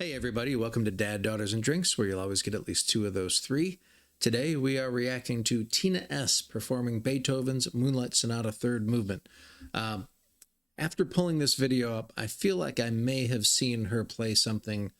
Hey everybody, welcome to Dad, Daughters, and Drinks, where you'll always get at least two of those three. Today we are reacting to Tina S. performing Beethoven's Moonlight Sonata third movement. After pulling this video up, I feel like I may have seen her play something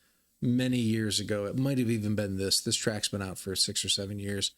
many years ago. It might have even been this. This track's been out for 6 or 7 years.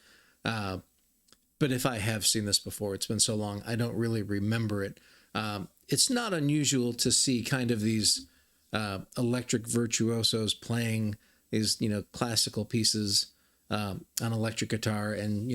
But if I have seen this before, it's been so long, I don't really remember it. It's not unusual to see kind of these electric virtuosos playing these, classical pieces on electric guitar and,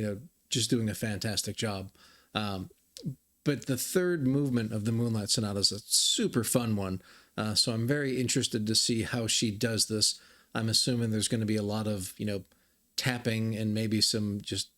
just doing a fantastic job. But the third movement of the Moonlight Sonata is a super fun one. So I'm very interested to see how she does this. I'm assuming there's going to be a lot of, tapping and maybe some just,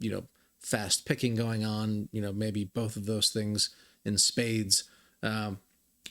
fast picking going on, maybe both of those things in spades.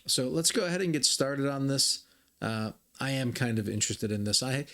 So let's go ahead and get started on this. I am kind of interested in this. I've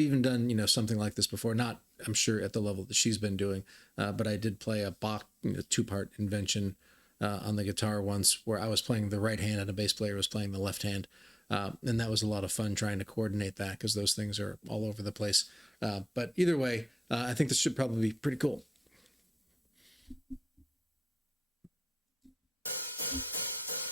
even done, something like this before, not, I'm sure at the level that she's been doing, but I did play a Bach, two-part invention, on the guitar once where I was playing the right hand and a bass player was playing the left hand. And that was a lot of fun trying to coordinate that because those things are all over the place. But either way, I think this should probably be pretty cool.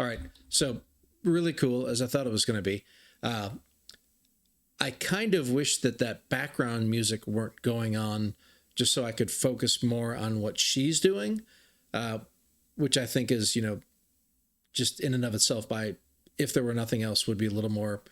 All right, so really cool, as I thought it was going to be. I kind of wish that background music weren't going on just so I could focus more on what she's doing, which I think is, just in and of itself, if there were nothing else, would be a little more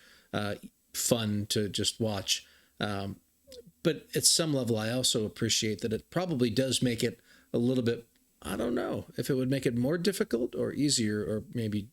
fun to just watch. But at some level, I also appreciate that it probably does make it a little bit, I don't know if it would make it more difficult or easier, or maybe,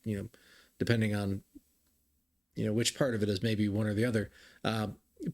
depending on, which part of it is, maybe one or the other.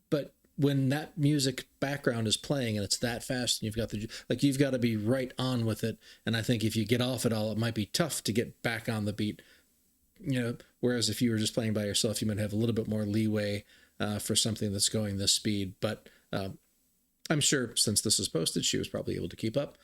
But when that music background is playing and it's that fast and you've got to be right on with it. And I think if you get off at all, it might be tough to get back on the beat, whereas if you were just playing by yourself, you might have a little bit more leeway for something that's going this speed. But I'm sure since this is posted, she was probably able to keep up.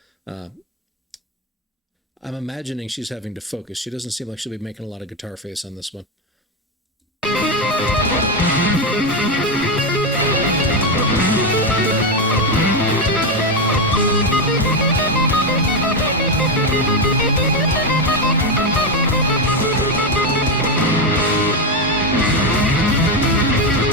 I'm imagining she's having to focus. She doesn't seem like she'll be making a lot of guitar face on this one.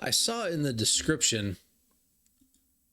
I saw in the description,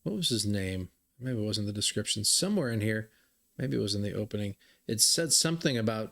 what was his name? Maybe it wasn't the description. Somewhere in here, maybe it was in the opening. It said something about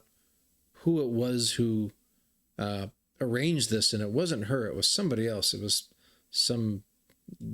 who it was who arranged this, and it wasn't her. It was somebody else. It was some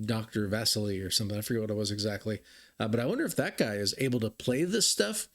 Dr. Vasily or something. I forget what it was exactly. But I wonder if that guy is able to play this stuff,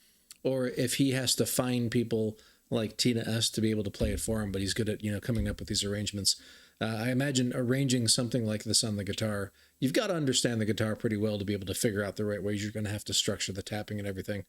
or if he has to find people like Tina S. to be able to play it for him, but he's good at, coming up with these arrangements. I imagine arranging something like this on the guitar, you've got to understand the guitar pretty well to be able to figure out the right ways you're going to have to structure the tapping and everything.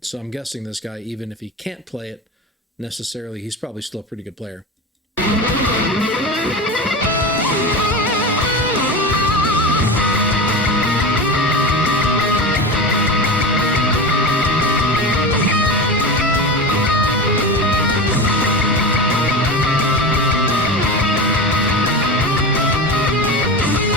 So I'm guessing this guy, even if he can't play it necessarily, he's probably still a pretty good player.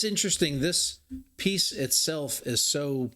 it's interesting. This piece itself is so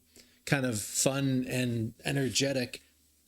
kind of fun and energetic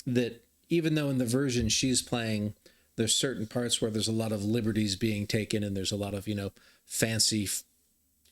that even though in the version she's playing, there's certain parts where there's a lot of liberties being taken and there's a lot of, fancy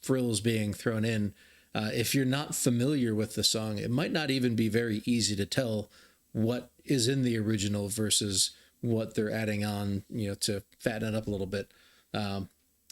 frills being thrown in. If you're not familiar with the song, it might not even be very easy to tell what is in the original versus what they're adding on, to fatten it up a little bit.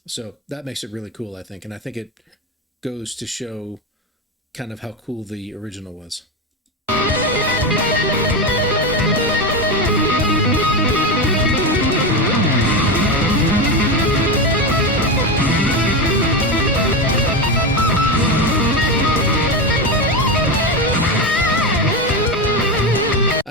So that makes it really cool, I think. And I think it goes to show kind of how cool the original was.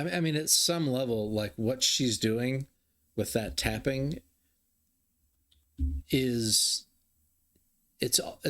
I mean, at some level, like what she's doing with that tapping it's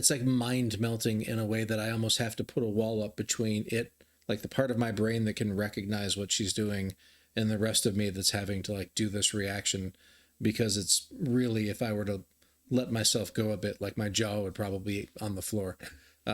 like mind melting in a way that I almost have to put a wall up between it, like the part of my brain that can recognize what she's doing, and the rest of me that's having to like do this reaction, because it's really, if I were to let myself go a bit, like my jaw would probably be on the floor.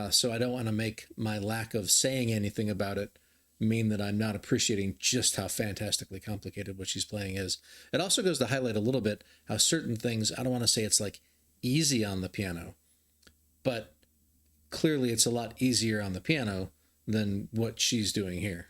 So I don't want to make my lack of saying anything about it mean that I'm not appreciating just how fantastically complicated what she's playing is. It also goes to highlight a little bit how certain things, I don't want to say it's like easy on the piano, but clearly it's a lot easier on the piano than what she's doing here.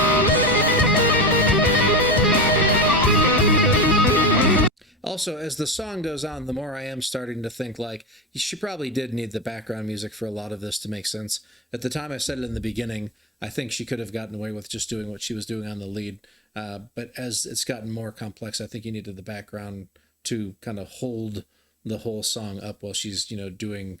Also, as the song goes on, the more I am starting to think like she probably did need the background music for a lot of this to make sense. At the time I said it in the beginning, I think she could have gotten away with just doing what she was doing on the lead. But as it's gotten more complex, I think you needed the background to kind of hold the whole song up while she's, doing,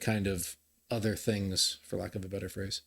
kind of other things, for lack of a better phrase.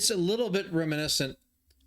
it's a little bit reminiscent.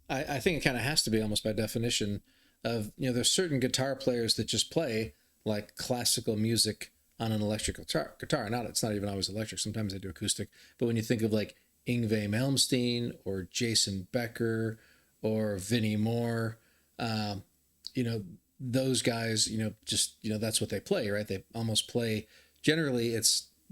I think it kind of has to be almost by definition of, there's certain guitar players that just play like classical music on an electric guitar. Not, it's not even always electric. Sometimes they do acoustic. But when you think of like Yngwie Malmsteen or Jason Becker or Vinnie Moore, you know, those guys, just, that's what they play, right? They almost play, generally it's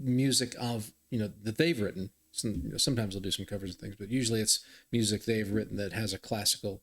music of, that they've written. Sometimes they'll do some covers and things, but usually it's music they've written that has a classical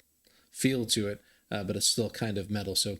feel to it, but it's still kind of metal. So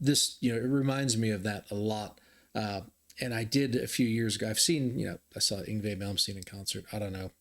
this, it reminds me of that a lot. And I did a few years ago, I've seen, I saw Yngwie Malmsteen in concert, I don't know,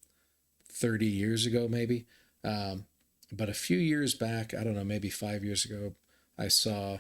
30 years ago, maybe. But a few years back, I don't know, maybe 5 years ago, I saw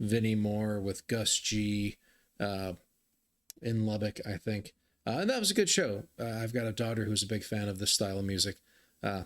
Vinnie Moore with Gus G in Lubbock, I think. And that was a good show. I've got a daughter who's a big fan of this style of music.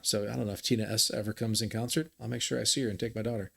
So I don't know if Tina S. ever comes in concert. I'll make sure I see her and take my daughter.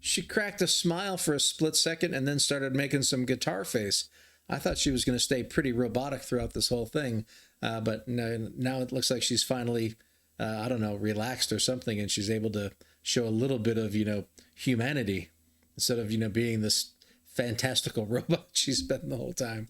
She cracked a smile for a split second and then started making some guitar face. I thought she was going to stay pretty robotic throughout this whole thing, but now it looks like she's finally, I don't know, relaxed or something, and she's able to show a little bit of, humanity instead of, being this fantastical robot she's been the whole time.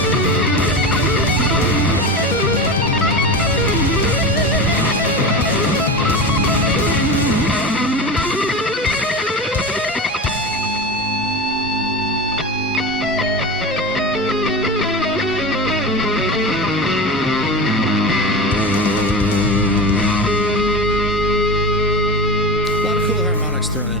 Thrown in.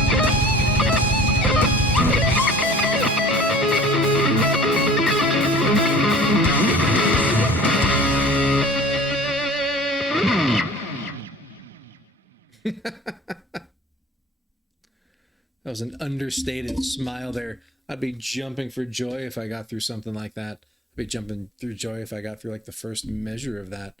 That was an understated smile there. I'd be jumping for joy if I got through something like that. I'd be jumping through joy if I got through like the first measure of that.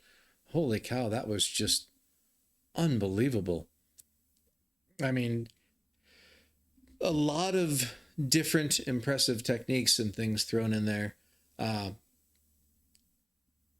Holy cow, that was just unbelievable. I mean, a lot of different impressive techniques and things thrown in there.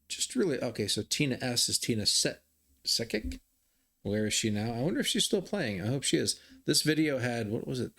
Just really, okay, so Tina S. is Tina Sekic. Where is she now? I wonder if she's still playing. I hope she is. This video had, what was it?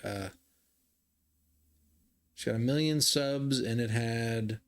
She got 1 million subs and it had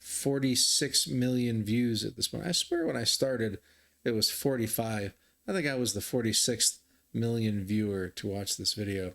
46 million views at this point. I swear when I started, it was 45. I think I was the 46th million viewer to watch this video.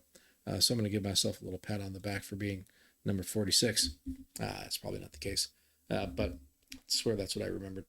So I'm going to give myself a little pat on the back for being number 46. That's probably not the case, but I swear that's what I remembered.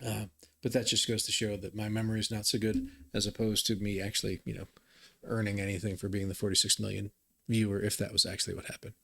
But that just goes to show that my memory is not so good, as opposed to me actually, earning anything for being the 46 million viewer, if that was actually what happened.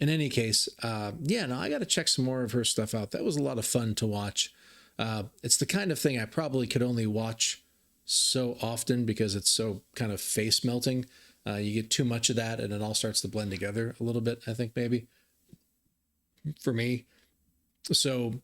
In any case, I got to check some more of her stuff out. That was a lot of fun to watch. It's the kind of thing I probably could only watch so often because it's so kind of face melting. You get too much of that and it all starts to blend together a little bit, I think, maybe, for me. So,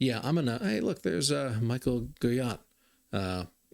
yeah, hey, look, there's Michael Goyat.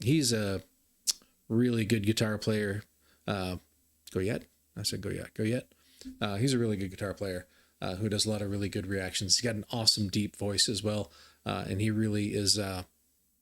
He's a really good guitar player. Goyette? I said Goyette. Goyette. He's a really good guitar player who does a lot of really good reactions. He's got an awesome deep voice as well. And he really is,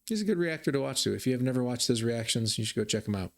he's a good reactor to watch too. If you have never watched his reactions, you should go check him out.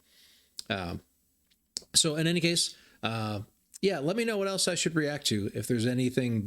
So in any case, yeah, let me know what else I should react to. If there's anything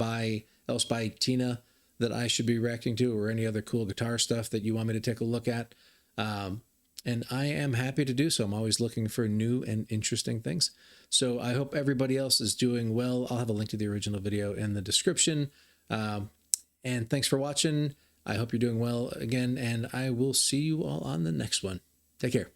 else by Tina that I should be reacting to, or any other cool guitar stuff that you want me to take a look at. And I am happy to do so. I'm always looking for new and interesting things. So I hope everybody else is doing well. I'll have a link to the original video in the description. And thanks for watching. I hope you're doing well again, and I will see you all on the next one. Take care.